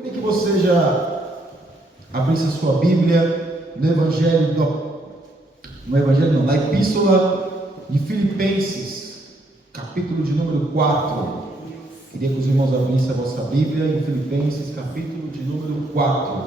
Queria que você já abrisse a sua Bíblia na Epístola de Filipenses, capítulo de número 4. Queria que os irmãos abrissem a vossa Bíblia em Filipenses, capítulo de número 4.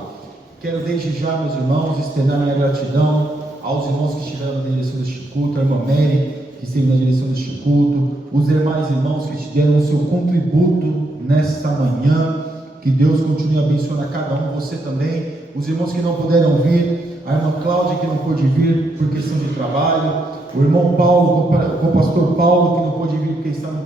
Quero desde já, meus irmãos, externar minha gratidão aos irmãos que estiveram na direção deste culto, a irmã Mary, que esteve na direção deste culto, os demais irmãos que deram o seu contributo nesta manhã. Que Deus continue abençoando a cada um, você também, os irmãos que não puderam vir, a irmã Cláudia que não pôde vir por questão de trabalho, o irmão Paulo, o pastor Paulo que não pôde vir porque está no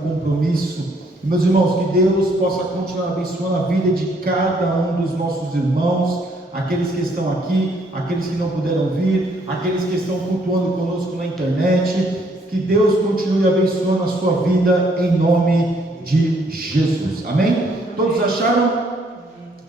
compromisso. Meus irmãos, que Deus possa continuar abençoando a vida de cada um dos nossos irmãos, aqueles que estão aqui, aqueles que não puderam vir, aqueles que estão cultuando conosco na internet. Que Deus continue abençoando a sua vida em nome de Jesus, amém? Todos acharam?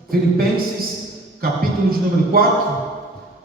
Filipenses, capítulo de número 4,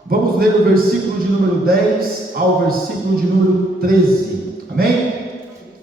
vamos ler o versículo de número 10 ao versículo de número 13, amém?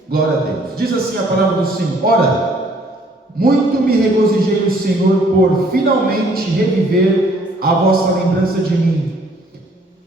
Glória a Deus. Diz assim a palavra do Senhor: ora, muito me regozijei no Senhor por finalmente reviver a vossa lembrança de mim,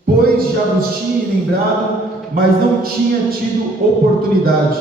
pois já vos tinha lembrado, mas não tinha tido oportunidade.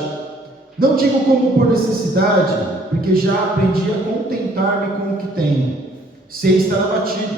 Não digo como por necessidade, porque já aprendi a contentar-me com o que tenho. Sei estar abatido,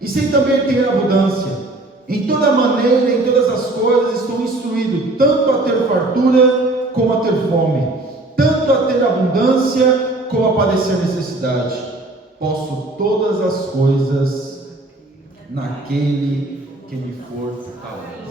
e sei também ter abundância. Em toda maneira, em todas as coisas, estou instruído, tanto a ter fartura, como a ter fome, tanto a ter abundância, como a padecer necessidade. Posso todas as coisas naquele que me fortalece.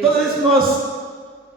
Todas as vezes que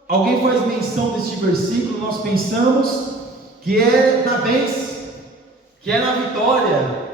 alguém faz menção deste versículo, nós pensamos que é na bênção, que é na vitória,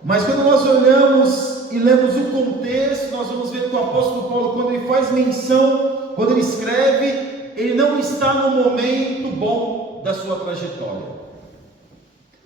mas quando nós olhamos e lemos o contexto, nós vamos ver que o apóstolo Paulo, quando ele faz menção, quando ele escreve, ele não está no momento bom da sua trajetória.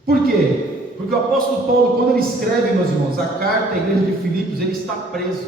Por quê? Porque o apóstolo Paulo, quando ele escreve, meus irmãos, a carta à igreja de Filipos, ele está preso.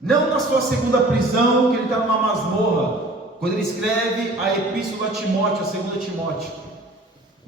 Não na sua segunda prisão, que ele está numa masmorra, quando ele escreve a epístola a Timóteo, a segunda Timóteo.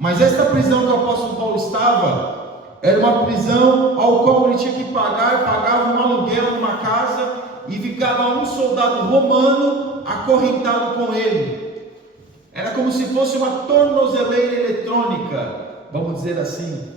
Mas esta prisão que o apóstolo Paulo estava, era uma prisão ao qual ele tinha que pagava um aluguel numa casa, e ficava um soldado romano acorrentado com ele. Era como se fosse uma tornozeleira eletrônica, vamos dizer assim.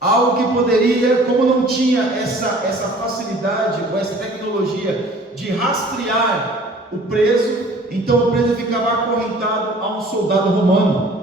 Algo que poderia, como não tinha essa facilidade ou essa tecnologia de rastrear o preso, então o preso ficava acorrentado a um soldado romano.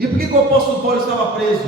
E por que o apóstolo Paulo estava preso?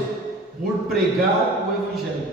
Por pregar o Evangelho,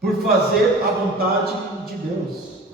por fazer a vontade de Deus.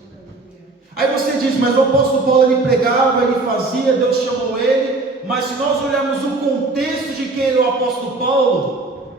Aí você diz, mas o apóstolo Paulo ele pregava, ele fazia, Deus chamou ele, mas se nós olharmos o contexto de quem era o apóstolo Paulo,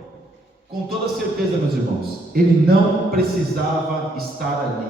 com toda certeza, meus irmãos, ele não precisava estar ali.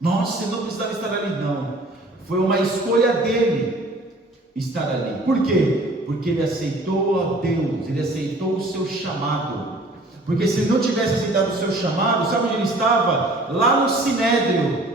Nossa, ele não precisava estar ali, não. Foi uma escolha dele estar ali. Por quê? Porque ele aceitou a Deus, ele aceitou o seu chamado. Porque se ele não tivesse aceitado o seu chamado, sabe onde ele estava? Lá no Sinédrio.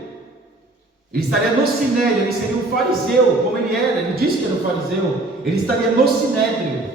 Ele estaria no Sinédrio, ele seria um fariseu, como ele era, ele disse que era um fariseu. Ele estaria no Sinédrio,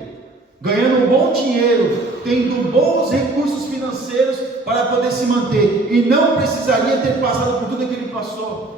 ganhando um bom dinheiro, tendo bons recursos financeiros para poder se manter, e não precisaria ter passado por tudo que ele passou.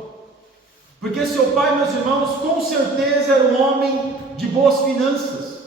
Porque seu pai, meus irmãos, com certeza era um homem de boas finanças,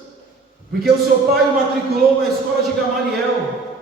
porque o seu pai o matriculou na escola de Gamaliel,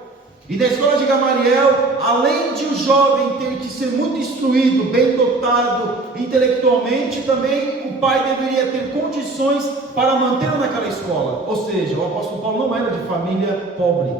e na escola de Gamaliel, além de o jovem ter que ser muito instruído, bem dotado intelectualmente, também o pai deveria ter condições para mantê-lo naquela escola. Ou seja, o apóstolo Paulo não era de família pobre,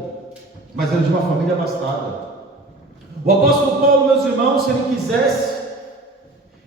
mas era de uma família abastada. O apóstolo Paulo, meus irmãos, se ele quisesse,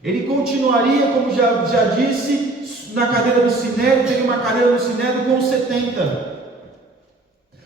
ele continuaria, como já disse, na cadeira do Sinédrio, teria uma cadeira no Sinédrio com 70.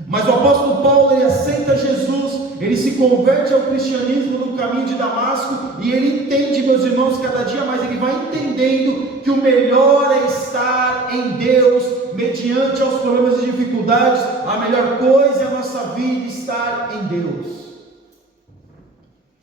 Mas o apóstolo Paulo, ele aceita Jesus, ele se converte ao cristianismo no caminho de Damasco, e ele entende, meus irmãos, cada dia mais ele vai entendendo que o melhor é estar em Deus, mediante aos problemas e dificuldades. A melhor coisa é a nossa vida estar em Deus.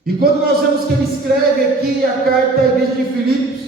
E quando nós vemos que ele escreve aqui a carta à igreja de Filipos,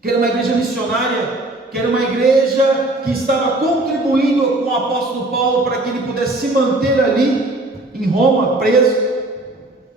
que era uma igreja missionária, que era uma igreja que estava contribuindo com o apóstolo Paulo para que ele pudesse se manter ali em Roma, preso,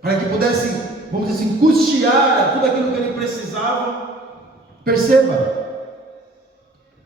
para que pudesse, vamos dizer assim, custear tudo aquilo que ele precisava. Perceba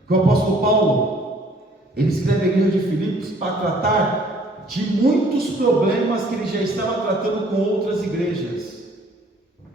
que o apóstolo Paulo, ele escreve a igreja de Filipos para tratar de muitos problemas que ele já estava tratando com outras igrejas.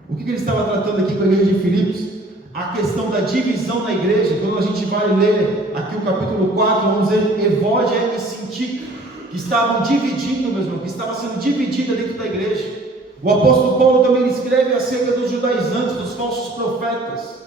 O que ele estava tratando aqui com a igreja de Filipos? A questão da divisão na igreja. Quando a gente vai ler aqui o capítulo 4, vamos ver Evódia e Sintique, que estavam dividindo, meu irmão, que estava sendo dividida dentro da igreja. O apóstolo Paulo também escreve acerca dos judaizantes, dos falsos profetas.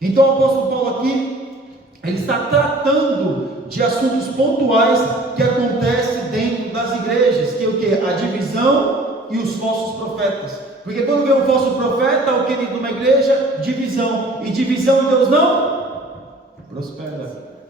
Então o apóstolo Paulo aqui, ele está tratando de assuntos pontuais que acontecem dentro das igrejas, que é o que? A divisão e os falsos profetas. Porque quando vem um falso profeta, o que de uma igreja? Divisão. E divisão Deus não prospera.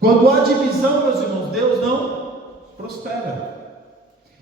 Quando há divisão, meus irmãos, Deus não prospera.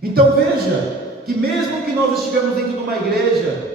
Então veja que mesmo que nós estivemos dentro de uma igreja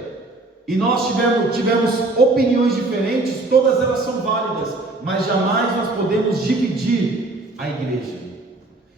e nós tivemos opiniões diferentes, todas elas são válidas, mas jamais nós podemos dividir a igreja.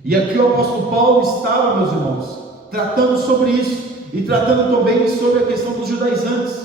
E aqui o apóstolo Paulo estava, meus irmãos, tratando sobre isso. E tratando também sobre a questão dos judaizantes.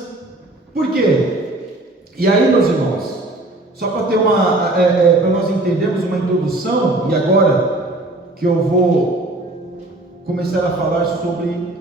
Por quê? E aí, meus irmãos, só para ter para nós entendermos uma introdução, e agora que eu vou começar a falar sobre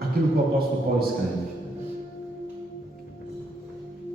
aquilo que o apóstolo Paulo escreve.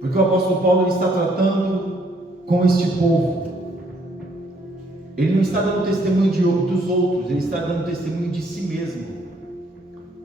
Porque o apóstolo Paulo ele está tratando com este povo. Ele não está dando testemunho dos outros, ele está dando testemunho de si mesmo,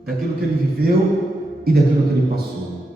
daquilo que ele viveu e daquilo que ele passou.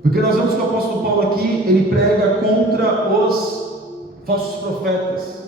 Porque nós vemos que o apóstolo Paulo aqui, ele prega contra os falsos profetas.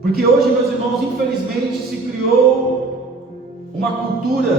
Porque hoje, meus irmãos, infelizmente se criou uma cultura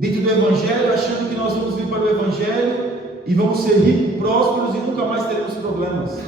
dentro do Evangelho, achando que nós vamos vir para o Evangelho e vamos ser ricos, prósperos e nunca mais teremos problemas.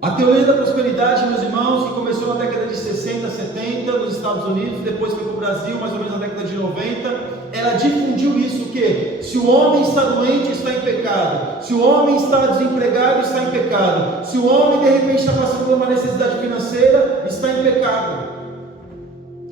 A teoria da prosperidade, meus irmãos, que começou na década de 60, 70 nos Estados Unidos, depois foi para o Brasil, mais ou menos na década de 90, ela difundiu isso, que se o homem está doente, está em pecado, se o homem está desempregado, está em pecado, se o homem de repente está passando por uma necessidade financeira, está em pecado.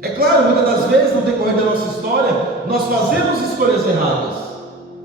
É claro, muitas das vezes, no decorrer da nossa história, nós fazemos escolhas erradas.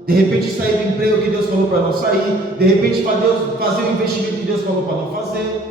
De repente sair do emprego que Deus falou para não sair, de repente fazer o investimento que Deus falou para não fazer.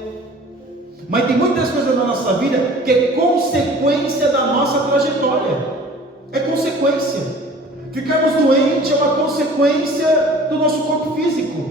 Mas tem muitas coisas na nossa vida que é consequência da nossa trajetória. É consequência. Ficarmos doentes é uma consequência do nosso corpo físico.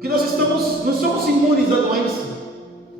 Que não somos imunes à doença.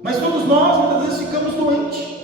Mas todos nós muitas vezes ficamos doentes.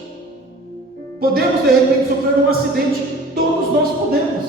Podemos de repente sofrer um acidente. Todos nós podemos.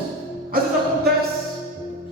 Às vezes acontece.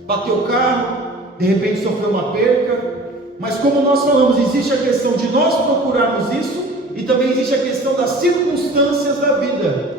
Bateu o carro, de repente sofreu uma perca, mas como nós falamos, existe a questão de nós procurarmos isso, e também existe a questão das circunstâncias da vida,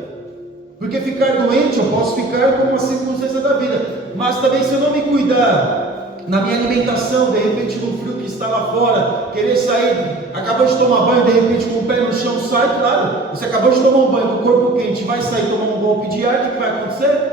porque ficar doente eu posso ficar como uma circunstância da vida, mas também se eu não me cuidar na minha alimentação, de repente no frio que está lá fora, querer sair, acabou de tomar banho, de repente com o pé no chão sai, claro, você acabou de tomar um banho com o corpo quente, vai sair tomar um golpe de ar, o que vai acontecer?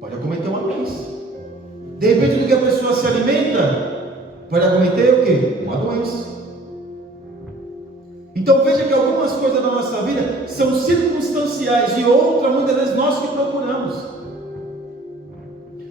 Pode acometer uma doença. De repente, do que a pessoa se alimenta, pode acometer o quê? Uma doença. Então veja que algumas coisas da nossa vida são circunstanciais e outras, muitas vezes, nós que procuramos.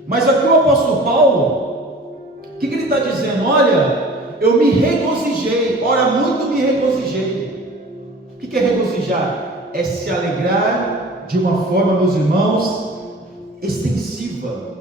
Mas aqui o apóstolo Paulo, o que ele está dizendo? Olha, eu me regozijei, ora muito me regozijei. O que é regozijar? É se alegrar de uma forma, meus irmãos, extensiva.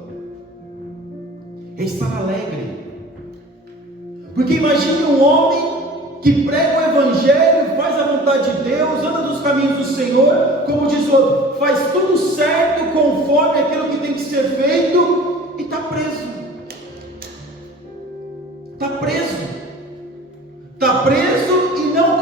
É estar alegre. Porque imagine um homem que prega o Evangelho, faz a vontade de Deus, anda nos caminhos do Senhor, como diz o outro, faz tudo certo conforme aquilo que tem que ser feito, e está preso. Está preso. Está preso e não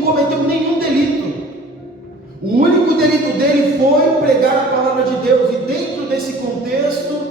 cometeu nenhum delito. O único delito dele foi pregar a palavra de Deus, e dentro desse contexto,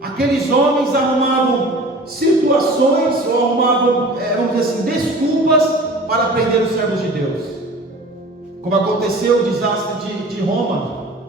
aqueles homens arrumavam situações, ou arrumavam, vamos dizer assim, desculpas para prender os servos de Deus. Como aconteceu o desastre de Roma,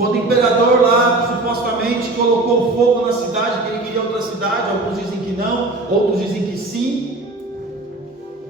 Quando o imperador lá, supostamente, colocou fogo na cidade, que ele queria outra cidade, alguns dizem que não, outros dizem que sim.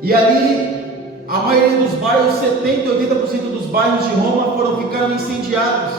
E ali, a maioria dos bairros, 70%, 80% dos bairros de Roma ficaram incendiados.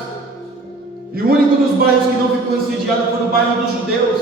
E o único dos bairros que não ficou incendiado foi o bairro dos judeus.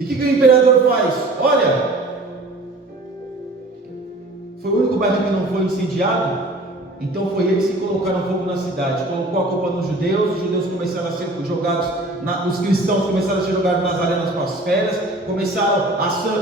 E o que o imperador faz? Olha, foi o único bairro que não foi incendiado. Então foi eles que colocaram fogo na cidade. Colocou a culpa nos judeus. Os judeus começaram a ser jogados, os cristãos começaram a ser jogados nas arenas com as feras. Começaram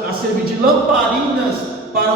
a servir de lamparinas para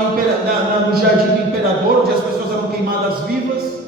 no jardim do imperador, onde as pessoas eram queimadas vivas,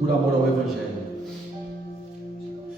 por amor ao evangelho.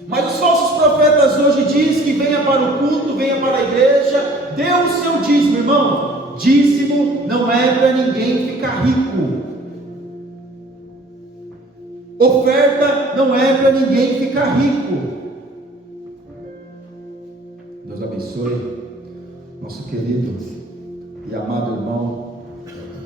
Mas os falsos profetas hoje dizem que venha para o culto, venha para a igreja, dê o seu dízimo, irmão. Dízimo não é para ninguém ficar rico. Oferta não é para ninguém ficar rico. Deus abençoe nosso querido e amado irmão,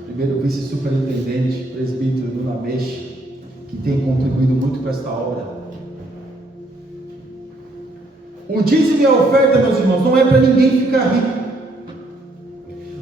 primeiro vice-superintendente, presbítero Nuno Ameixe, que tem contribuído muito com esta obra. O dízimo e a oferta, meus irmãos, não é para ninguém ficar rico.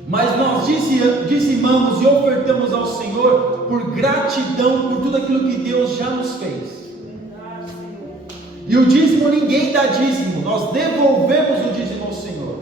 Mas nós dizimamos e ofertamos ao Senhor por gratidão por tudo aquilo que Deus já nos fez. E o dízimo, ninguém dá dízimo, nós devolvemos o dízimo ao Senhor.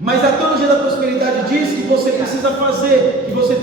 Mas a teologia da prosperidade diz que você precisa fazer, não sei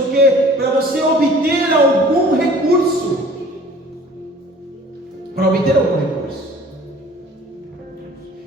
o que, para você obter algum recurso.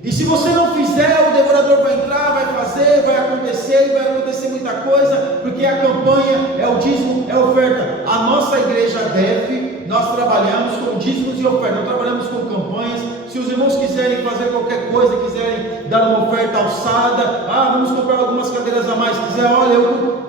E se você não fizer, o devorador vai entrar, vai fazer, vai acontecer muita coisa, porque a campanha é o dízimo, é a oferta. A nossa igreja deve, nós trabalhamos com dízimos e ofertas, não trabalhamos com campanhas. Se os irmãos quiserem fazer qualquer coisa, quiserem dar uma oferta alçada, vamos comprar algumas cadeiras a mais, quiser, olha,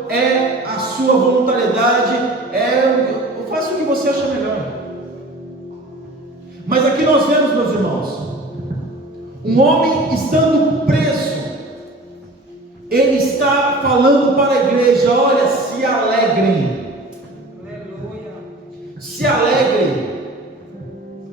é a sua voluntariedade, faça o que você acha melhor. Mas aqui nós vemos, meus irmãos, um homem estando preso, ele está falando para a igreja: olha, se alegrem, aleluia, se alegrem,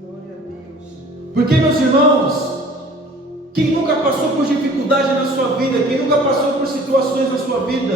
glória a Deus. Porque, meus irmãos, quem nunca passou por dificuldade na sua vida, quem nunca passou por situações na sua vida,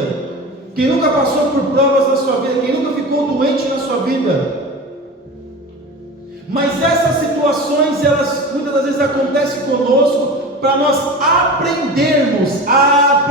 quem nunca passou por provas na sua vida, quem nunca ficou doente na sua vida, mas essas situações, elas muitas das vezes acontecem conosco para nós aprendermos a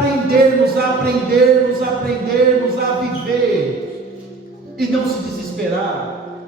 viver e não se desesperar.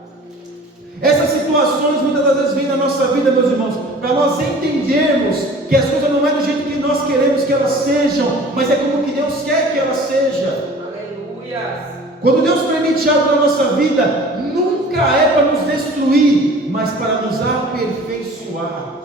Essas situações muitas das vezes vêm na nossa vida, meus irmãos, para nós entendermos que as coisas não é do jeito que nós queremos que elas sejam, mas é como que Deus quer que elas sejam. Aleluia! Quando Deus permite algo na nossa vida, nunca é para nos destruir, mas para nos aperfeiçoar.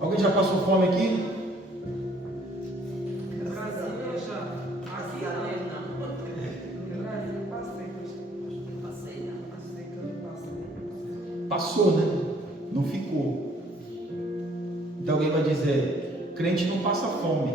Alguém já passou fome aqui? Passou, né? Não ficou. Então alguém vai dizer: crente não passa fome.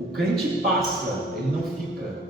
O crente passa, ele não fica.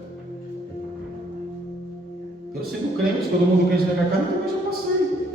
Eu sendo crente, todo mundo crente na minha casa, também já passei.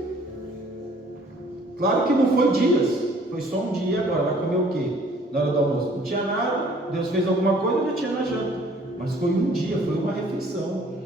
Claro que não foi dias, foi só um dia. Agora vai comer o quê? Na hora do almoço não tinha nada, Deus fez alguma coisa, já tinha na janta, mas foi um dia, foi uma refeição.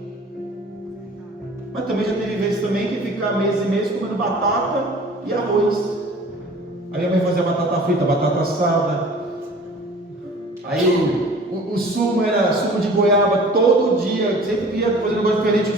Mas também já teve vezes também que ficar meses e meses comendo batata e arroz. Aí minha mãe fazia batata frita, batata assada. Aí o sumo era sumo de goiaba todo dia, sempre ia fazer um negócio diferente.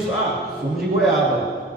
Sumo de goiaba,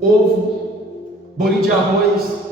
ovo, bolinho de arroz.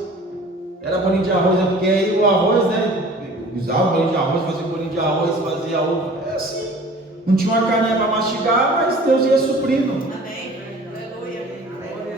Era bolinho de arroz, porque aí o arroz, né? Usava o bolinho de arroz, fazia bolinho de arroz, fazia ovo. É assim. Não tinha uma carninha para mastigar, mas Deus ia suprindo. Amém. Aleluia.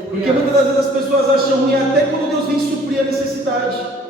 Porque muitas das vezes as pessoas acham ruim até quando Deus vem suprir a necessidade.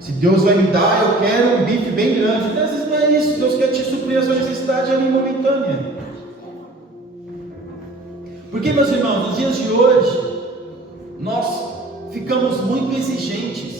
Se Deus vai me dar, eu quero um bife bem grande. Às vezes não é isso. Deus quer te suprir a sua necessidade ali momentânea. Porque, meus irmãos, nos dias de hoje, nós ficamos muito exigentes.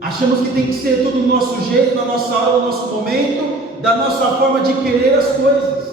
A Achamos que tem que ser tudo do nosso jeito, na nossa hora, no nosso momento, da nossa forma de querer as coisas.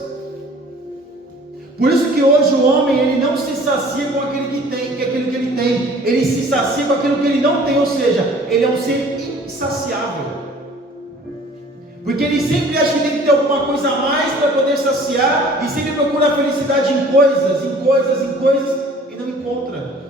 Por isso que hoje o homem, ele não se sacia com aquilo que ele tem, ele se sacia com aquilo que ele não tem, ou seja, ele é um ser insaciável, porque ele sempre acha que tem que ter alguma coisa a mais para poder saciar, e sempre procura a felicidade em coisas, e não encontra,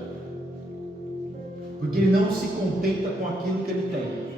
porque ele não se contenta com aquilo que ele tem.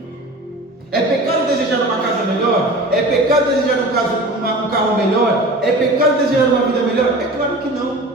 É pecado desejar uma casa melhor? É pecado desejar um carro melhor? É pecado desejar uma vida melhor? É claro que não.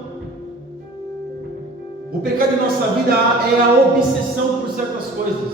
O pecado em nossa vida é a obsessão por certas coisas.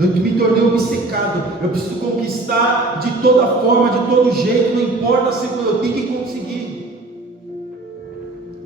Eu me tornei obcecado. Eu preciso conquistar de toda forma, de todo jeito. Não importa se eu tenho que conseguir.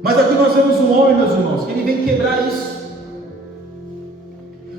Mas aqui nós vemos um homem, meus irmãos, que ele vem quebrar isso.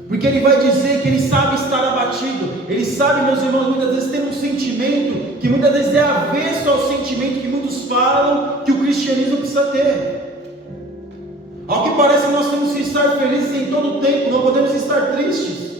Porque ele vai dizer que ele sabe estar abatido. Ele sabe, meus irmãos, muitas vezes tem um sentimento que muitas vezes é avesso ao sentimento que muitos falam que o cristianismo precisa ter. Ao que parece, nós temos que estar felizes em todo o tempo, não podemos estar tristes.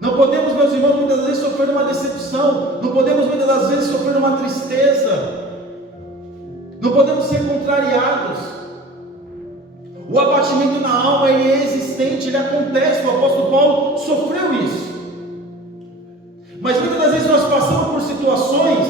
Não podemos, meus irmãos, muitas vezes sofrer uma decepção. Não podemos, muitas das vezes, sofrer uma tristeza. Não podemos ser contrariados. O abatimento na alma, ele é existente, ele acontece. O apóstolo Paulo sofreu isso. Mas muitas das vezes nós passamos por situações,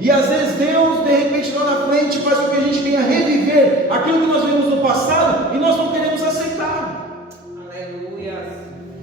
e às vezes Deus, de repente, lá na frente, faz com que a gente venha reviver aquilo que nós vimos no passado, e nós não queremos aceitar. Aleluia.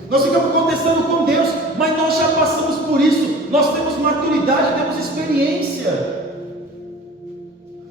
Nós ficamos contestando com Deus, mas nós já passamos por isso. Nós temos maturidade, temos experiência.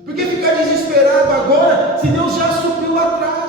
Por que ficar desesperado agora, se Deus já supriu lá atrás?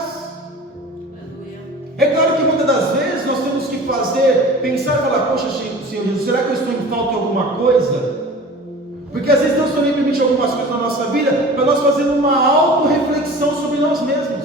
É claro que muitas das vezes nós temos que pensar e falar: poxa, Senhor Jesus, será que eu estou em falta de alguma coisa? Porque às vezes Deus também permite algumas coisas na nossa vida para nós fazermos uma auto-reflexão sobre nós mesmos.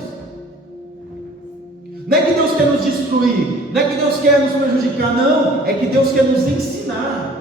Não é que Deus quer nos destruir, não é que Deus quer nos prejudicar, não, é que Deus quer nos ensinar.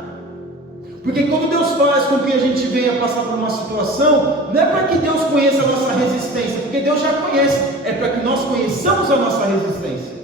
Porque quando Deus faz com que a gente venha passar por uma situação, não é para que Deus conheça a nossa resistência, porque Deus já conhece, é para que nós conheçamos a nossa resistência.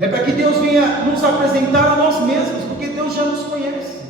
É para que Deus venha nos apresentar a nós mesmos, porque Deus já nos conhece.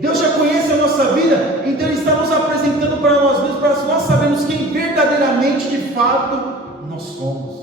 Deus já conhece a nossa vida, então Ele está nos apresentando para nós mesmos, para nós sabermos quem verdadeiramente, de fato, nós somos.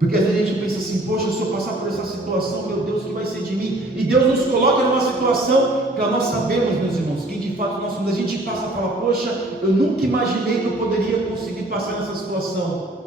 Porque às vezes a gente pensa assim: poxa, se eu passar por essa situação, meu Deus, o que vai ser de mim? E Deus nos coloca numa situação para nós sabermos, meus irmãos, quem de fato nós somos. A gente passa e fala: poxa, eu nunca imaginei que eu poderia conseguir passar nessa situação.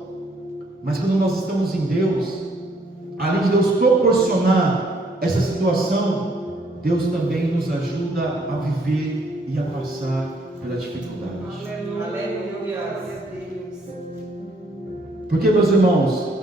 Mas quando nós estamos em Deus, além de Deus proporcionar essa situação, Deus também nos ajuda a viver e a passar pela dificuldade. Aleluia. Porque, meus irmãos,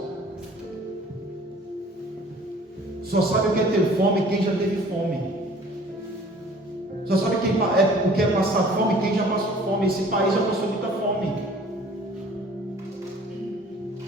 só sabe o que é ter fome quem já teve fome. Só sabe o que é passar fome quem já passou fome. Esse país já passou muita fome.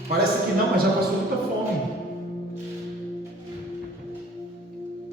Parece que não, mas já passou muita fome.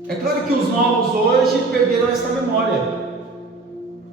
É claro que os novos hoje perderam essa memória.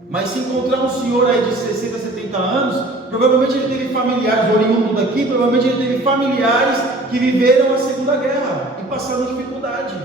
Mas se encontrar um senhor aí de 60, 70 anos, provavelmente ele teve familiares, oriundo daqui, provavelmente ele teve familiares que viveram a Segunda Guerra e passaram dificuldade.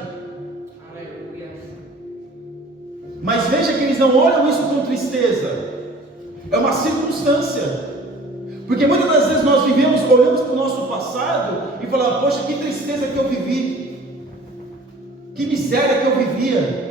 Aleluia. Mas veja que eles não olham isso com tristeza. É uma circunstância. Porque muitas das vezes nós olhamos para o nosso passado e falamos: poxa, que tristeza que eu vivi, que miséria que eu vivia.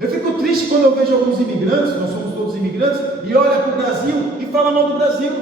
Eu fico triste quando eu vejo alguns imigrantes, nós somos todos imigrantes, e olha para o Brasil e fala mal do Brasil,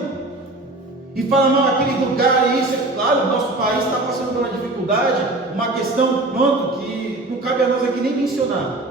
e fala mal aquele lugar. E isso, é claro, o nosso país está passando por uma dificuldade, uma questão, pronto, que não cabe a nós aqui nem mencionar.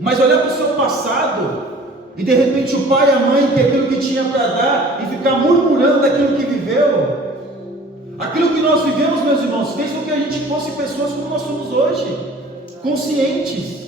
Mas olhar para o seu passado, e de repente o pai e a mãe ter aquilo que tinha para dar, e ficar murmurando daquilo que viveu, aquilo que nós vivemos, meus irmãos, fez com que a gente fosse pessoas como nós somos hoje, conscientes,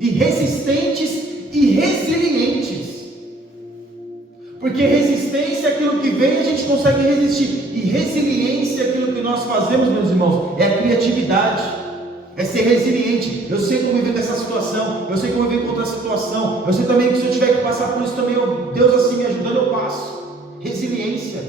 e resistentes e resilientes. Porque resistência é aquilo que vem, a gente consegue resistir, e resiliência é aquilo que nós fazemos, meus irmãos, é a criatividade, é ser resiliente. Eu sei como viver dessa situação, eu sei como viver com outra situação, eu sei também que se eu tiver que passar por isso também, Deus assim me ajudando, eu passo. Resiliência.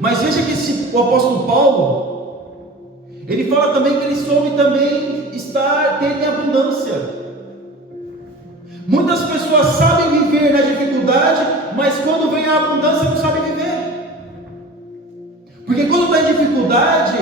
Mas veja que o apóstolo Paulo, ele fala também que ele soube também ter em abundância. Muitas pessoas sabem viver na dificuldade, mas quando vem a abundância não sabem viver. Porque quando está em dificuldade,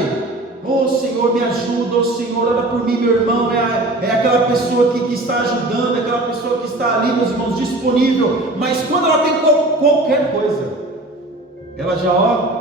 oh Senhor, me ajuda, oh Senhor, ora por mim, meu irmão, é aquela pessoa que está ajudando, é aquela pessoa que está ali, meus irmãos, disponível. Mas quando ela tem qualquer coisa, ela já,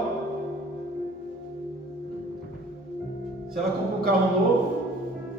se ela compra um carro novo,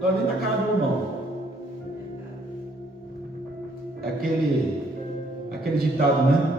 ela nem na cara do irmão. Aquele ditado, né?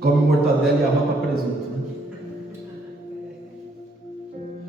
Come mortadela e arrota presunto, né?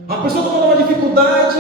A pessoa está numa dificuldade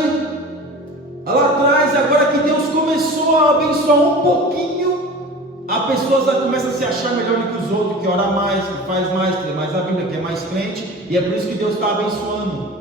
lá atrás, agora que Deus começou a abençoar um pouquinho, a pessoa começa a se achar melhor do que os outros, que ora mais, que faz mais, que lê mais a Bíblia, que é mais crente, e é por isso que Deus está abençoando.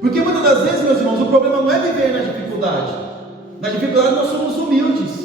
Porque muitas das vezes, meus irmãos, o problema não é viver na dificuldade. Na dificuldade nós somos humildes.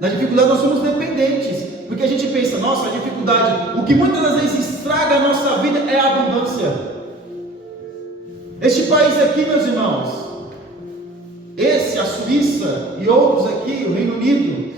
Na dificuldade nós somos dependentes, porque a gente pensa, nossa, a dificuldade, o que muitas das vezes estraga a nossa vida é a abundância. Este país aqui, meus irmãos, a Suíça e outros aqui, o Reino Unido,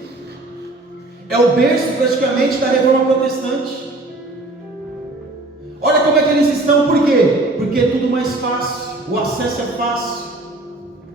é o berço praticamente da reforma protestante. Olha como é que eles estão, por quê? Porque é tudo mais fácil, o acesso é fácil,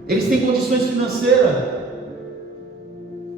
eles têm condições financeiras.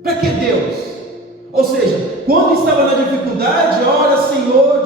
Para que Deus? Ou seja, quando estava na dificuldade, ora Senhor,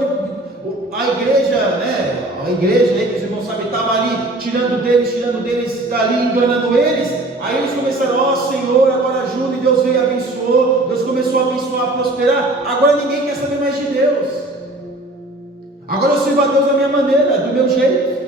a igreja, né? A igreja, aí que os irmãos sabem, estava ali tirando deles dali, enganando eles. Aí eles começaram, ó Senhor, agora ajuda, e Deus veio e abençoou. Deus começou a abençoar, a prosperar. Agora ninguém quer saber mais de Deus. Agora eu sirvo a Deus da minha maneira, do meu jeito.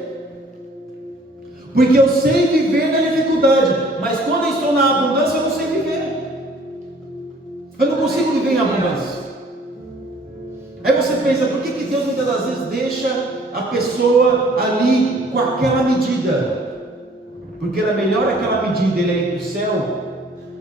Porque eu sei viver na dificuldade, mas quando eu estou na abundância, eu não sei viver. Eu não consigo viver em abundância. Aí você pensa, por que Deus muitas das vezes deixa a pessoa ali com aquela medida? Porque era melhor aquela medida ele ir para o céu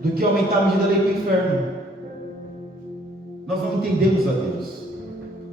do que aumentar a medida dele para o inferno. Nós não entendemos a Deus,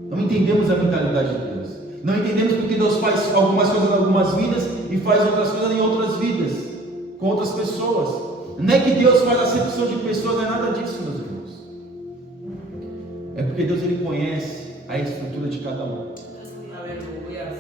não entendemos a mentalidade de Deus, não entendemos porque Deus faz algumas coisas em algumas vidas e faz outras coisas em outras vidas, com outras pessoas. Não é que Deus faz acepção de pessoas, não é nada disso, meus irmãos. É porque Deus ele conhece a estrutura de cada um. Aleluia.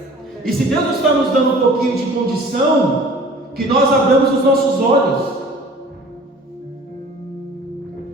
E se Deus está nos dando um pouquinho de condição, que nós abramos os nossos olhos.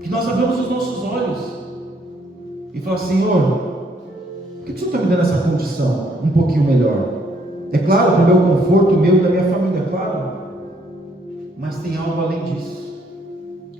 Que nós abramos os nossos olhos. E falar, Senhor, por que o Senhor está me dando essa condição um pouquinho melhor? É claro, para o meu conforto, meu e da minha família, claro. Mas tem algo além disso.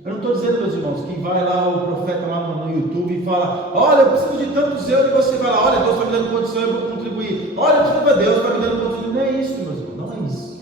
Eu não estou dizendo, meus irmãos, que vai lá o profeta lá no YouTube e fala, olha, eu preciso de tantos euros, e você vai lá, olha, Deus está me dando condição, eu vou contribuir. Olha, eu preciso de Deus, está me dando condição. Não é isso, meus irmãos, não é isso.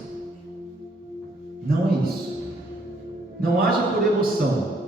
Não é isso. Não haja por emoção.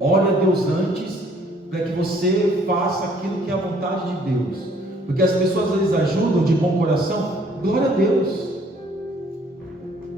Ore a Deus antes, para que você faça aquilo que é a vontade de Deus. Porque as pessoas às vezes ajudam de bom coração, glória a Deus.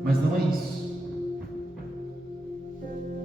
Mas não é isso.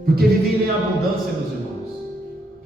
Porque viver em abundância, meus irmãos,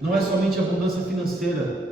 não é somente abundância financeira,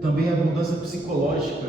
também é abundância psicológica,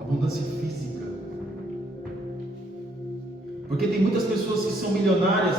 abundância física. Porque tem muitas pessoas que são milionárias,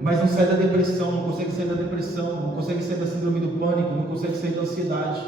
mas não saem da depressão, não conseguem sair da depressão, não conseguem sair da síndrome do pânico, não conseguem sair da ansiedade.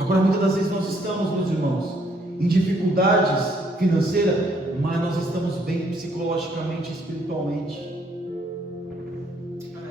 Agora, muitas das vezes nós estamos, meus irmãos, em dificuldades financeiras, mas nós estamos bem psicologicamente e espiritualmente.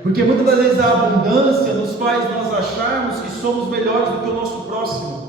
Porque muitas das vezes a abundância nos faz nós acharmos que somos melhores do que o nosso próximo.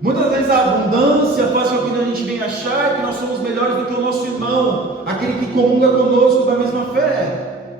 Muitas vezes a abundância faz com que a gente venha achar que nós somos melhores do que o nosso irmão, aquele que comunga conosco da mesma fé.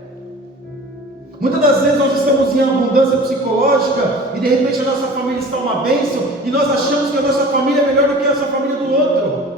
Muitas das vezes nós estamos em abundância psicológica e de repente a nossa família está uma bênção e nós achamos que a nossa família é melhor do que a família do outro.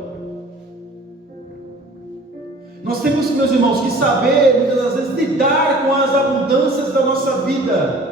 Nós temos, meus irmãos, que saber, muitas das vezes, lidar com as abundâncias da nossa vida.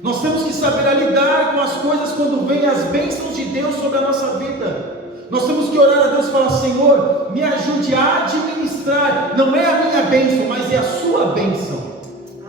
Nós temos que saber lidar com as coisas quando vêm as bênçãos de Deus sobre a nossa vida. Nós temos que orar a Deus e falar: Senhor, me ajude a administrar, não é a minha bênção, mas é a sua bênção.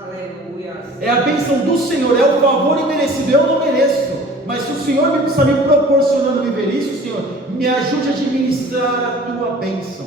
Aleluia. É a bênção do Senhor, é o favor imerecido. Eu não mereço, mas se o Senhor está me proporcionando viver isso, Senhor, me ajude a administrar a tua bênção.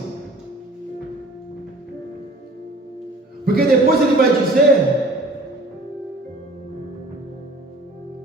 Porque depois ele vai dizer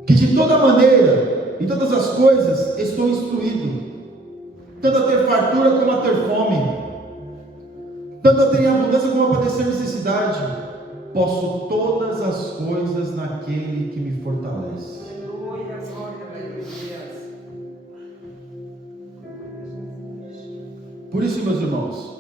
que de toda maneira, em todas as coisas, estou instruído, tanto a ter fartura como a ter fome, tanto a ter abundância como a padecer necessidade. Posso todas as coisas naquele que me fortalece. Aleluia, glória a Deus. Por isso, meus irmãos,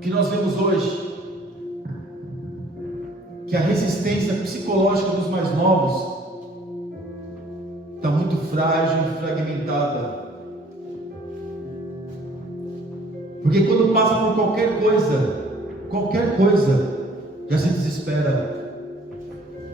que nós vemos hoje que a resistência psicológica dos mais novos está muito frágil e fragmentada. Porque quando passa por qualquer coisa, já se desespera.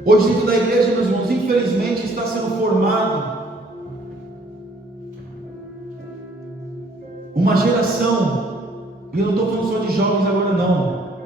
Hoje dentro da igreja, meus irmãos, infelizmente está sendo formado uma geração, e eu não estou falando só de jovens agora não,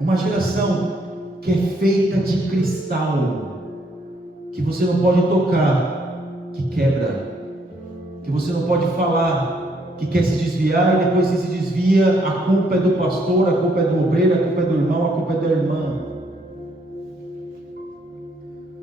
uma geração que é feita de cristal, que você não pode tocar, que quebra, que você não pode falar, que quer se desviar, e depois que se desvia, a culpa é do pastor, a culpa é do obreiro, a culpa é do irmão, a culpa é da irmã.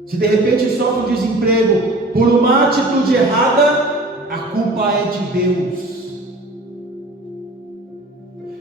Se de repente sofre um desemprego por uma atitude errada, a culpa é de Deus.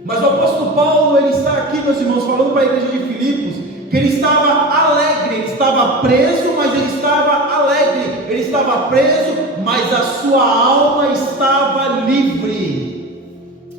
Mas o apóstolo Paulo, ele está aqui, meus irmãos, falando para a igreja de Filipos, que ele estava alegre, ele estava preso, mas ele estava alegre, ele estava preso, mas a sua alma estava livre.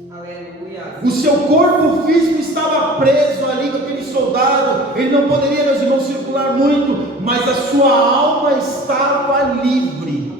Aleluia. O seu corpo físico estava preso ali com aquele soldado, ele não poderia, meus irmãos, circular muito, mas a sua alma estava livre.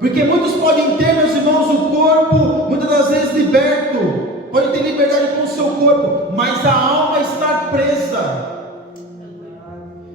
Porque muitos podem ter, meus irmãos, o corpo, muitas das vezes liberto, pode ter liberdade com o seu corpo, mas a alma está presa.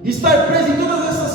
Estar presa em todas essas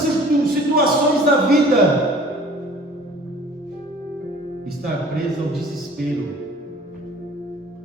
situações da vida. Estar presa ao desespero.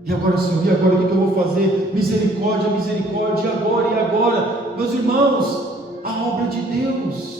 E agora, Senhor, e agora o que eu vou fazer? Misericórdia, misericórdia, e agora? Meus irmãos, a obra de Deus.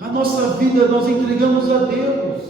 A nossa vida nós entregamos a Deus.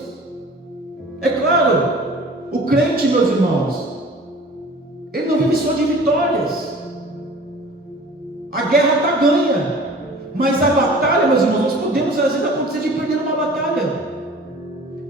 É claro, o crente, meus irmãos, ele não vive só de vitórias. A guerra está ganha, mas a batalha, meus irmãos, nós podemos às vezes acontecer de perder uma batalha.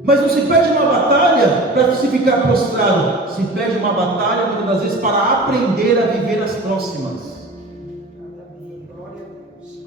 Mas não se perde uma batalha para se ficar prostrado, se perde uma batalha muitas das vezes para aprender a viver as próximas.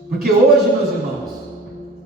Porque hoje, meus irmãos,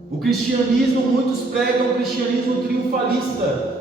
o cristianismo, muitos pregam o cristianismo triunfalista,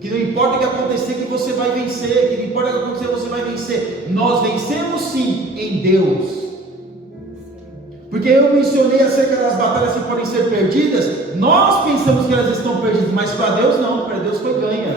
que não importa o que acontecer que você vai vencer, que não importa o que acontecer você vai vencer. Nós vencemos sim em Deus. Porque eu mencionei acerca das batalhas que podem ser perdidas, nós pensamos que elas estão perdidas, mas para Deus não, para Deus foi ganha.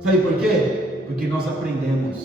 Sabe por quê? Porque nós aprendemos.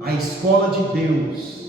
A escola de Deus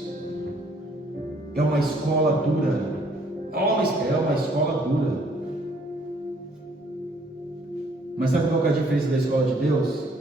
é uma escola dura. É uma escola dura. Mas sabe qual é a diferença da escola de Deus?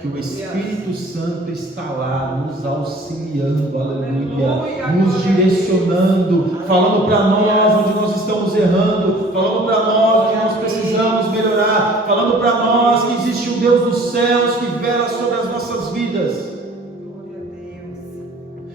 Que o Espírito Santo está lá, nos auxiliando, aleluia, nos direcionando, falando para nós onde nós estamos errando, falando para nós onde nós precisamos melhorar, falando para nós que existe um Deus dos céus que vela sobre as nossas vidas.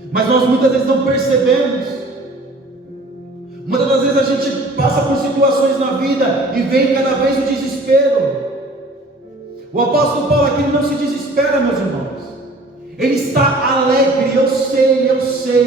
Mas nós muitas vezes não percebemos. Muitas das vezes a gente passa por situações na vida e vem cada vez o desespero. O apóstolo Paulo aqui não se desespera, meus irmãos. Ele está alegre. Eu sei,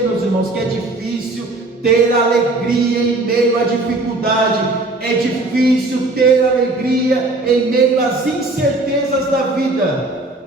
meus irmãos, que é difícil ter alegria em meio à dificuldade. É difícil ter alegria em meio às incertezas da vida.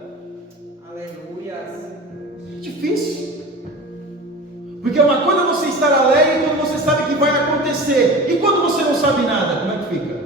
Aleluia. Difícil. Porque uma coisa é você estar alegre quando você sabe que vai acontecer. E quando você não sabe nada, como é que fica?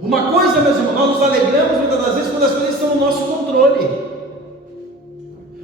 Uma coisa, meus irmãos, nós nos alegramos muitas das vezes quando as coisas estão no nosso controle.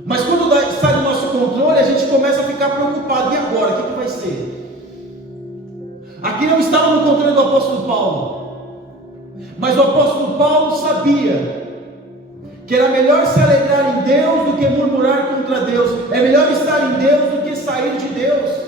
Mas quando sai do nosso controle, bolha, a gente começa a ficar preocupado. E agora? O que vai ser? Aqui não estava no controle do apóstolo Paulo, mas o apóstolo Paulo sabia que era melhor se alegrar em Deus do que murmurar contra Deus. É melhor estar em Deus do que sair de Deus.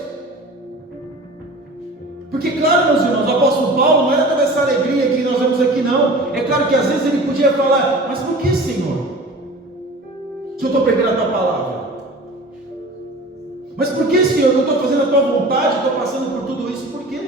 Porque, claro, meus irmãos, o apóstolo Paulo não era toda essa alegria que nós vemos aqui, não. É claro que às vezes ele podia falar: mas por que, Senhor? Se eu estou pregando a tua palavra? Mas por que, Senhor? Eu estou fazendo a tua vontade, estou passando por tudo isso, por quê?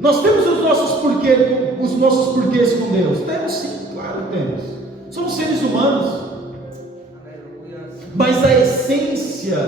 Nós temos os nossos porquês com Deus. Temos sim, claro temos. Somos seres humanos. Mas a essência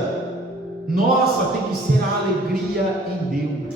nossa tem que ser a alegria em Deus.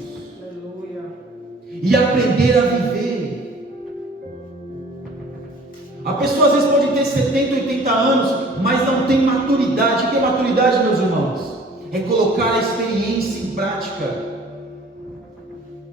E aprender a viver. A pessoa às vezes pode ter 70, 80 anos, mas não tem maturidade. O que é maturidade, meus irmãos? É colocar a experiência em prática.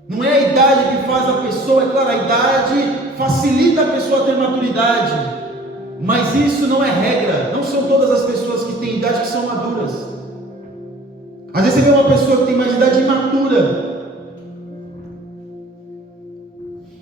Não é a idade que faz a pessoa, é claro, a idade facilita a pessoa a ter maturidade, mas isso não é regra. Não são todas as pessoas que têm idade que são maduras. Às vezes você vê uma pessoa que tem mais idade imatura,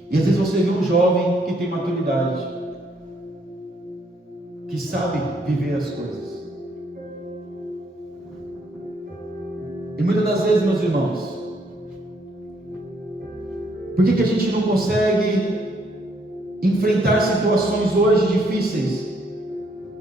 e às vezes você vê um jovem que tem maturidade, que sabe viver as coisas. E muitas das vezes, meus irmãos, por que a gente não consegue enfrentar situações hoje difíceis?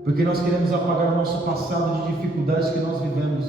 Porque nós queremos apagar o nosso passado de dificuldades que nós vivemos.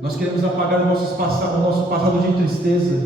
Nós queremos apagar o nosso passado de tristeza.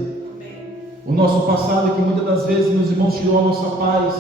O nosso passado que muitas das vezes, meus irmãos, tirou a nossa paz.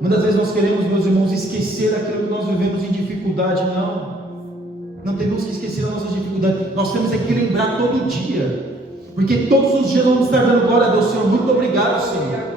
Muitas vezes nós queremos, meus irmãos, esquecer aquilo que nós vivemos em dificuldade. Não temos que esquecer as nossas dificuldades. Nós temos que lembrar todo dia. Porque todos os dias vamos estar dando glória a Deus. Senhor, muito obrigado, Senhor.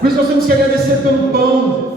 Por isso nós temos que agradecer pelo pão.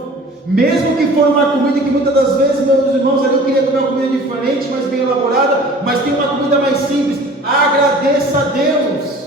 Mesmo que for uma comida que muitas das vezes, meus irmãos, ali eu queria comer uma comida diferente, mais bem elaborada, mas tem uma comida mais simples. Agradeça a Deus.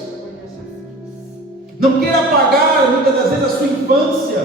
Não queira apagar muitas das vezes a sua infância.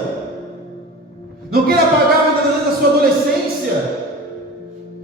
Não queira apagar muitas das vezes a sua adolescência,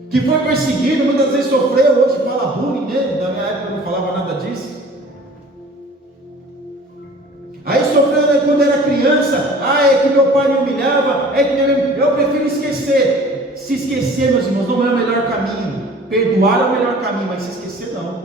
que foi perseguido, muitas vezes sofreu, hoje fala bullying, né? Da minha época eu não falava nada disso. Aí sofreu, né, quando era criança, é que meu pai me humilhava, é que minha mãe... Eu prefiro esquecer. Se esquecer, meus irmãos, não é o melhor caminho. Perdoar é o melhor caminho, mas se esquecer não.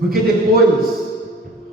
Porque depois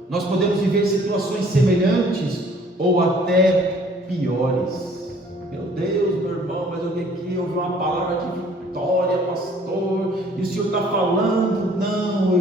nós podemos viver situações semelhantes ou até piores. Meu Deus, meu irmão, mas eu vi aqui, eu ouvi uma palavra de vitória, pastor, e o Senhor está falando. Não,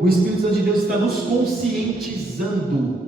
o Espírito Santo de Deus está nos conscientizando.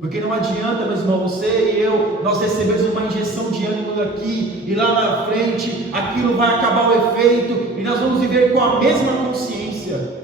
Porque não adianta, meus irmãos, você e eu, nós recebemos uma injeção de ânimo aqui, e lá na frente, aquilo vai acabar o efeito, e nós vamos viver com a mesma consciência.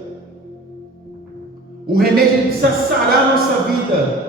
O remédio precisa sarar a nossa vida.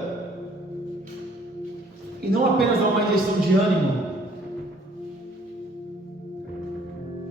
E não apenas dar uma injeção de ânimo.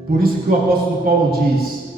Por isso que o apóstolo Paulo diz: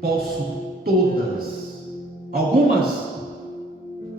posso todas, algumas,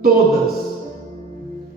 todas,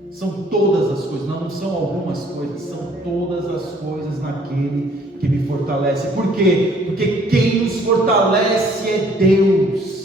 são todas as coisas, não são algumas coisas, são todas as coisas naquele que me fortalece. Por quê? Porque quem nos fortalece é Deus.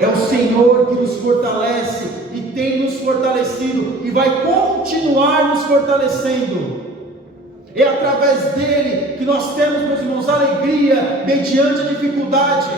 É o Senhor que nos fortalece e tem nos fortalecido e vai continuar nos fortalecendo. É através dele que nós temos, meus irmãos, alegria mediante a dificuldade.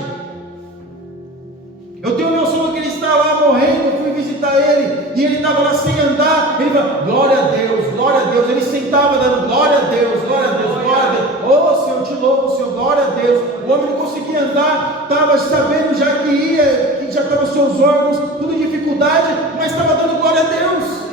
Eu tenho meu sogro que ele está lá morrendo, eu fui visitar ele e ele estava lá sem andar. Ele falou: glória a Deus, glória a Deus. Ele sentava dando glória a Deus, glória a Deus, glória a Deus. Oh Senhor, te louvo, Senhor, glória a Deus. O homem não conseguia andar, estava sabendo já que ia, que já estavam seus órgãos, tudo em dificuldade, mas estava dando glória a Deus.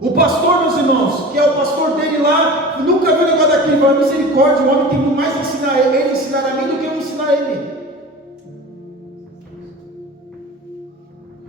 O pastor, meus irmãos, que é o pastor dele lá, nunca viu negócio daquele. Fala: misericórdia, o homem tem muito mais a ensinar ele ensinar a mim do que eu ensinar ele.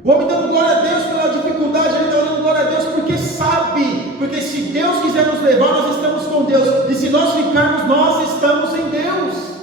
O homem dando glória a Deus pela dificuldade, ele está dando glória a Deus porque sabe, porque se Deus quiser nos levar, nós estamos com Deus, e se nós ficarmos, nós estamos em Deus.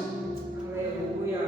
Aleluia.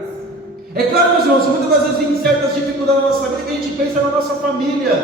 É claro, meus irmãos, muitas das vezes tem certas dificuldades na nossa vida que a gente pensa na nossa família.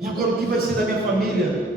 E agora o que vai ser da minha família?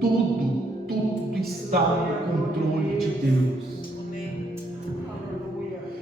tudo está no controle de Deus.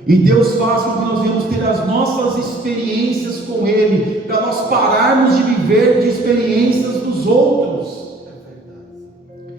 E Deus faz com que nós venhamos ter as nossas experiências com Ele, para nós pararmos de viver de experiências dos outros.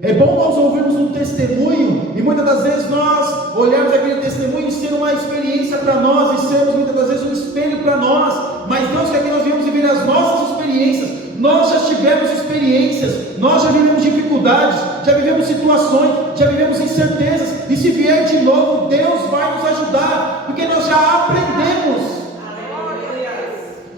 É bom nós ouvirmos um testemunho, e muitas das vezes nós olharmos aquele testemunho e ser uma experiência para nós, e sermos muitas das vezes um espelho para nós, mas Deus quer que nós venhamos viver as nossas experiências. Nós já tivemos experiências, nós já vivemos dificuldades, já vivemos situações, já vivemos incertezas, e se vier de novo, Deus vai nos ajudar, porque nós já aprendemos.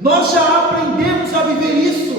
Nós já aprendemos a viver isso.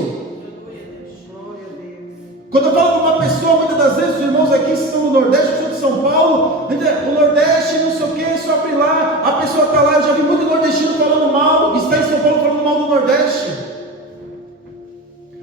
Quando eu falo com uma pessoa, muitas das vezes os irmãos aqui são do Nordeste, eu sou de São Paulo, o Nordeste não sei o que, sofre lá, a pessoa está lá, eu já vi muito nordestino falando mal, está em São Paulo falando mal do Nordeste,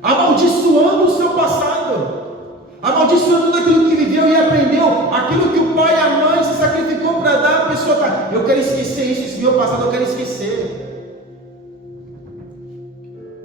amaldiçoando o seu passado, amaldiçoando tudo aquilo que viveu e aprendeu, aquilo que o pai e a mãe se sacrificou para dar, a pessoa está, eu quero esquecer isso, esse meu passado eu quero esquecer.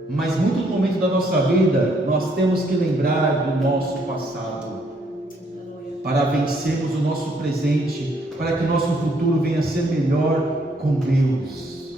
Mas muitos momentos da nossa vida, nós temos que lembrar do nosso passado, para vencermos o nosso presente, para que o nosso futuro venha a ser melhor com Deus.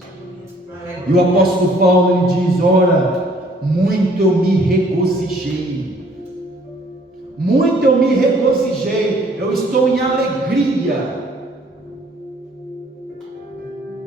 E o apóstolo Paulo, ele diz, ora, muito eu me regozijei, muito eu me regozijei, eu estou em alegria.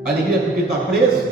Alegria porque está preso?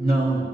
Não.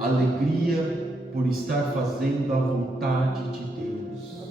Alegria por estar fazendo a vontade de Deus.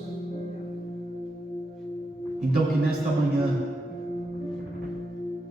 Então que nesta manhã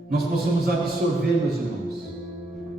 nós possamos absorver, meus irmãos,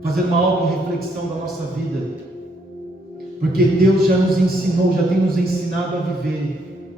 fazer uma auto-reflexão da nossa vida, porque Deus já nos ensinou, já tem nos ensinado a viver.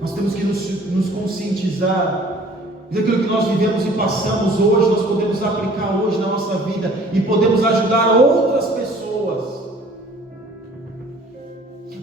Nós temos que nos conscientizar daquilo que nós vivemos e passamos hoje, nós podemos aplicar hoje na nossa vida e podemos ajudar outras pessoas.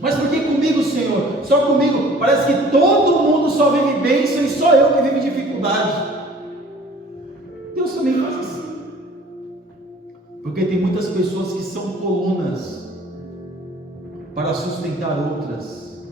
Mas por que comigo, Senhor? Só comigo? Parece que todo mundo só vive bênção e só eu que vivo dificuldade. Deus também faz assim, porque tem muitas pessoas que são colunas para sustentar outras.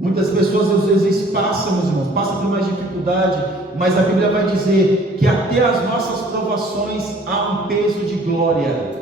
Muitas pessoas às vezes passam, meus irmãos, passam por mais dificuldade, mas a Bíblia vai dizer que até as nossas provações há um peso de glória.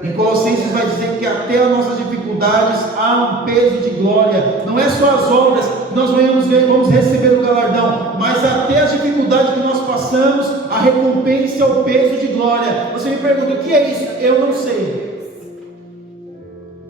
Em Colossenses vai dizer que até as nossas dificuldades há um peso de glória. Não é só as obras que nós vamos receber o galardão, mas até as dificuldades que nós passamos, a recompensa é o peso de glória. Você me pergunta, o que é isso? Eu não sei.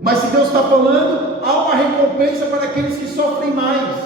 Mas se Deus está falando, há uma recompensa para aqueles que sofrem mais.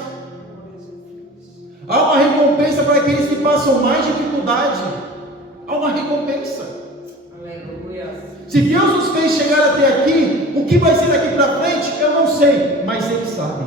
Há uma recompensa para aqueles que passam mais dificuldade. Há uma recompensa. Aleluia. Se Deus nos fez chegar até aqui, o que vai ser daqui para frente, eu não sei, mas Ele sabe.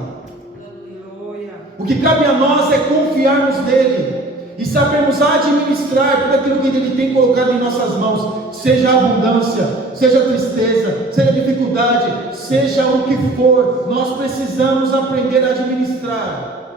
Aleluia. O que cabe a nós é confiarmos nele e sabermos administrar tudo aquilo que Ele tem colocado em nossas mãos, seja abundância, seja tristeza, seja dificuldade, seja o que for, nós precisamos aprender a administrar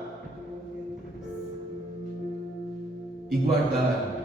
e guardar.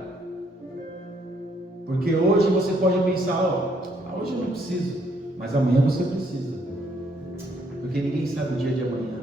Porque hoje você pode pensar, hoje eu não preciso, mas amanhã você precisa, porque ninguém sabe o dia de amanhã.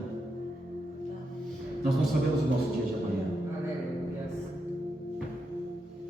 Nós não sabemos o nosso dia de amanhã. Aleluia.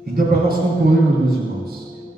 Então, para nós concluirmos, meus irmãos,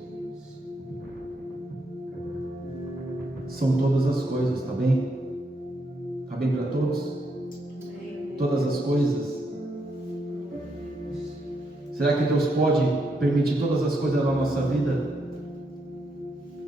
são todas as coisas, tá bem? Tá bem para todos? Todas as coisas. Será que Deus pode permitir todas as coisas na nossa vida?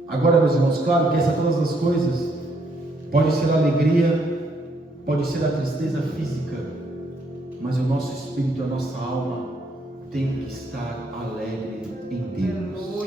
Agora, meus irmãos, claro que essas todas as coisas pode ser a alegria, pode ser a tristeza física, mas o nosso espírito, a nossa alma tem que estar alegre em Deus.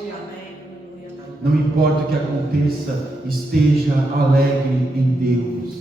Não importa o que aconteça, esteja alegre em Deus.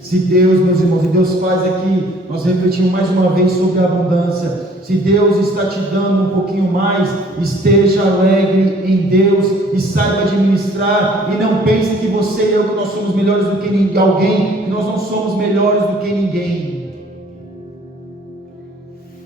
Se Deus, meus irmãos, e Deus faz aqui, nós refletimos mais uma vez sobre a abundância. Se Deus está te dando um pouquinho mais, esteja alegre em Deus e saiba administrar, e não pense que você e eu, que nós somos melhores do que alguém, que nós não somos melhores do que ninguém.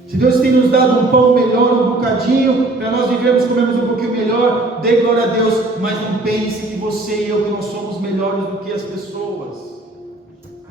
Se Se Deus tem nos dado um pão melhor, um bocadinho, para nós vivermos, comermos um pouquinho melhor, dê glória a Deus, mas não pense que você e eu, que nós somos melhores do que as pessoas.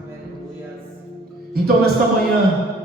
Aleluia. Então nesta manhã,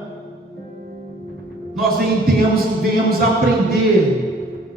nós venhamos aprender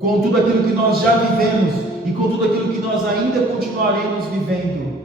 com tudo aquilo que nós já vivemos e com tudo aquilo que nós ainda continuaremos vivendo.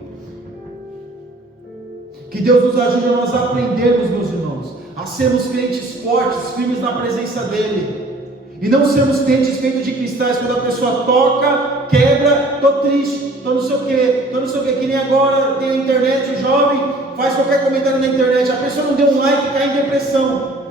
Que Deus nos ajude a nós aprendermos, meus irmãos, a sermos crentes fortes, firmes na presença dEle, e não sermos crentes feitos de cristais. Quando a pessoa toca, quebra, estou triste, estou não sei o que, que nem agora tem a internet, o jovem faz qualquer comentário na internet, a pessoa não deu um like e cai em depressão.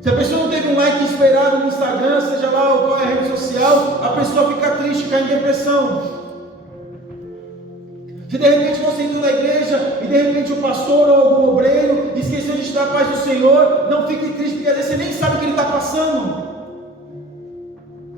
Se a pessoa não teve um like esperado no Instagram, seja lá qual é a rede social, a pessoa fica triste, cai em depressão. Se de repente você entrou na igreja e de repente o pastor ou algum obreiro esqueceu de te dar a paz do Senhor, não fique triste, porque às vezes você nem sabe o que ele está passando.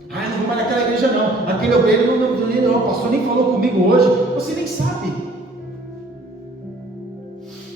Não vou mais naquela igreja não, aquele obreiro não, o pastor nem falou comigo hoje. Você nem sabe.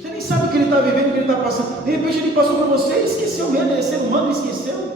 Você nem sabe o que ele está vivendo, o que ele está passando. De repente ele passou por você e esqueceu mesmo, é ser humano e esqueceu.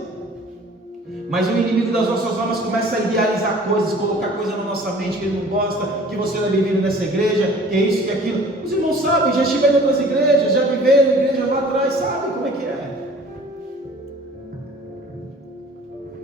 Mas o inimigo das nossas almas começa a idealizar coisas, colocar coisas na nossa mente que ele não gosta, que você não é bem-vindo nessa igreja, que é isso, que é aquilo. Os irmãos sabem, já estiveram em outras igrejas, já viveram em igrejas lá atrás, sabem como é que é.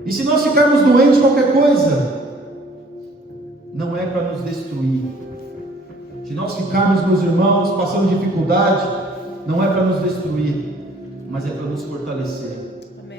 E se nós ficarmos doentes de qualquer coisa, não é para nos destruir. Se nós ficarmos, meus irmãos, passando dificuldade, não é para nos destruir, mas é para nos fortalecer.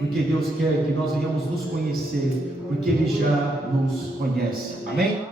Porque Deus quer que nós venhamos nos conhecer, porque Ele já nos conhece. Amém?